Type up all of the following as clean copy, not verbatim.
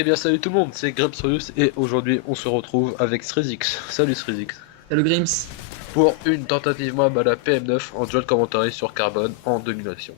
Eh bien salut tout le monde, c'est Grabsorius et aujourd'hui on se retrouve avec Srezix. Salut Srezix. Salut Grims. Pour une tentative mob à la PM9 en dual commentary sur Carbone en domination.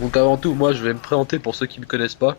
Donc avant tout, moi je vais me présenter pour ceux qui ne me connaissent pas.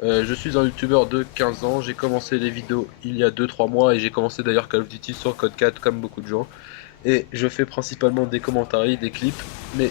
Je suis un youtubeur de 15 ans, j'ai commencé les vidéos il y a 2-3 mois et j'ai commencé d'ailleurs Call of Duty sur Code 4 comme beaucoup de gens. Et je fais principalement des commentaries, des clips, mais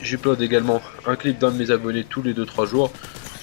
j'upload également un clip d'un de mes abonnés tous les 2-3 jours.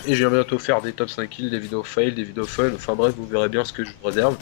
Et je vais bientôt faire des top 5 kills, des vidéos fail, des vidéos fun, enfin bref, vous verrez bien ce que je vous réserve.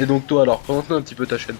Et donc toi alors, présente-nous un petit peu ta chaîne.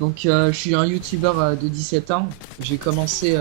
Je suis un YouTuber de 17 ans. J'ai commencé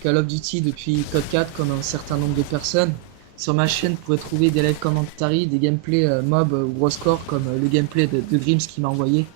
Call of Duty depuis Code 4 comme un certain nombre de personnes. Sur ma chaîne, vous pourrez trouver des live commentaries, des gameplays mob ou gros score comme le gameplay de Grims qui m'a envoyé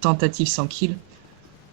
tentative 100 kills.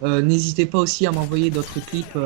N'hésitez pas aussi à m'envoyer d'autres clips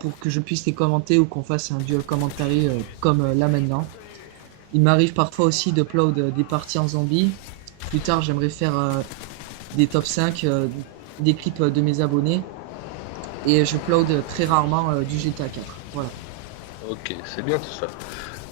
pour que je puisse les commenter ou qu'on fasse un duel commentary comme là maintenant. Il m'arrive parfois aussi d'upload des parties en zombie. Plus tard, j'aimerais faire des top 5, des clips de mes abonnés. Et je upload très rarement du GTA 4. Voilà. Ok, c'est bien tout ça.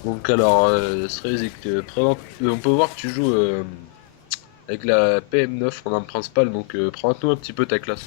Donc alors, Srezik, on peut voir que tu joues avec la PM9 en arme principale, donc présente-nous un petit peu ta classe.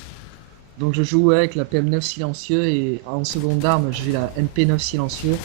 Donc je joue avec la PM9 silencieux et en seconde arme, j'ai la MP9 silencieux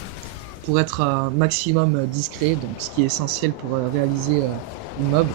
pour être un maximum discret, donc ce qui est essentiel pour réaliser une mob.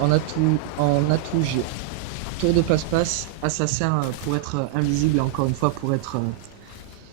En atout, j'ai tour de passe-passe, assassin pour être invisible et encore une fois pour être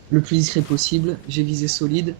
le plus discret possible. J'ai visé solide.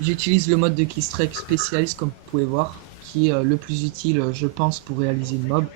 J'utilise le mode de Killstrike spécialiste comme vous pouvez voir, qui est le plus utile je pense pour réaliser une mob.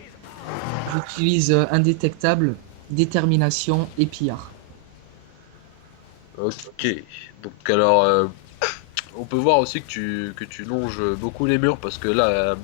J'utilise indétectable, détermination et pillard. Ok, donc alors, on peut voir aussi que tu longes beaucoup les murs parce que là,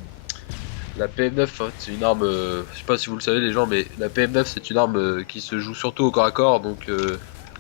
la PM9, hein, c'est une arme, je sais pas si vous le savez les gens, mais la PM9 c'est une arme qui se joue surtout au corps à corps, donc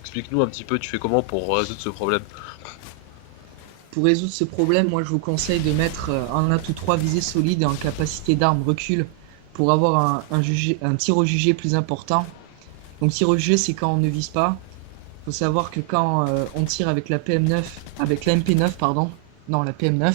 explique-nous un petit peu, tu fais comment pour résoudre ce problème? Pour résoudre ce problème, moi je vous conseille de mettre un atout 3 visée solide et en capacité d'arme recul pour avoir un tir au jugé plus important. Donc tir au jugé c'est quand on ne vise pas. Faut savoir que quand on tire avec la PM9, avec la MP9 pardon, non la PM9,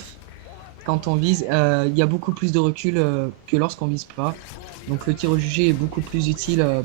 quand on vise, il y a beaucoup plus de recul que lorsqu'on vise pas. Donc le tir au jugé est beaucoup plus utile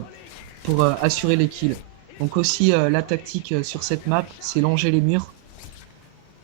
pour assurer les kills. Donc aussi la tactique sur cette map, c'est longer les murs,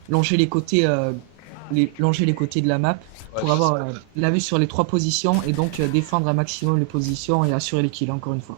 longer les côtés, longer les côtés de la map Ouais, pour c'est avoir ça. la vue sur les trois positions et donc défendre un maximum les positions et assurer les kills encore une fois.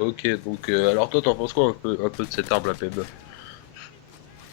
Ok, donc alors toi t'en penses quoi un peu de cette arme la PM9?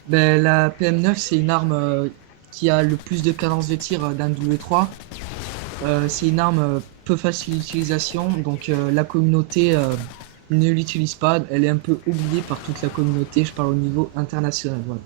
Ben, la PM9 c'est une arme qui a le plus de cadence de tir d'un W3. C'est une arme peu facile d'utilisation, donc la communauté ne l'utilise pas. Elle est un peu oubliée par toute la communauté, je parle au niveau international. Voilà.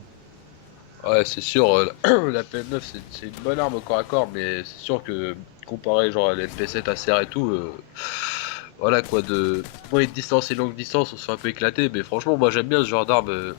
Ouais, c'est sûr, la PM9 c'est une bonne arme au corps à corps, mais c'est sûr que comparé genre à l'MP7 ACR et tout, voilà quoi, de moyenne distance et longue distance on se fait un peu éclater, mais franchement moi j'aime bien ce genre d'arme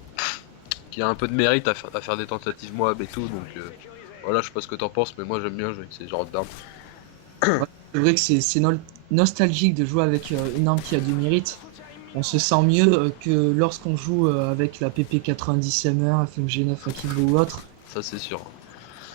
qui a un peu de mérite à faire des tentatives Moab et tout, donc voilà, je sais pas ce que t'en penses, mais moi j'aime bien jouer avec ces genres d'armes. Ouais, c'est vrai que c'est nostalgique de jouer avec une arme qui a du mérite. On se sent mieux que lorsqu'on joue avec la PP90 MR, FMG9 Akimbo ou autre. Ça c'est sûr.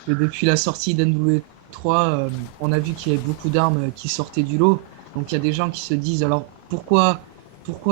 Que depuis la sortie d'NW3, on a vu qu'il y avait beaucoup d'armes qui sortaient du lot. Donc il y a des gens qui se disent alors pourquoi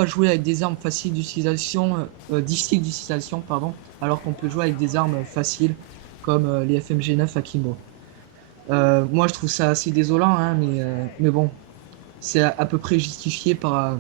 jouer avec des armes faciles d'utilisation, difficiles d'utilisation, pardon, alors qu'on peut jouer avec des armes faciles comme les FMG9 Akimbo. Moi je trouve ça assez désolant, hein, mais bon, c'est à peu près justifié par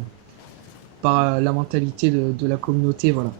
la mentalité de la communauté, voilà.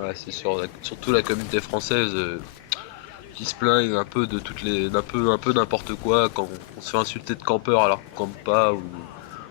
Ouais, c'est sûr, surtout la communauté française qui se plaint un peu de toutes les un peu n'importe quoi quand on se fait insulter de campeur alors qu'on campe pas ou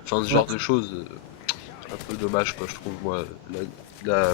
enfin ce Ouais, genre de choses. C'est un peu dommage quoi, je trouve moi. La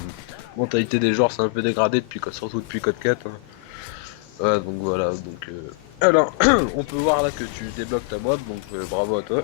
mentalité des joueurs s'est un peu dégradée depuis surtout depuis Code 4, hein. Ouais, donc voilà, donc alors on peut voir là que tu débloques ta mob, donc bravo à toi.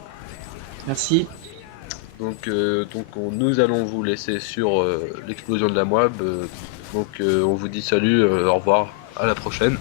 merci. Nous allons vous laisser sur l'explosion de la mob. On vous dit salut, au revoir, à la prochaine.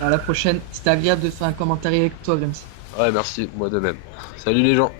À la prochaine. C'était agréable de faire un commentaire avec toi, James. Ouais, merci, moi de même. Salut les gens.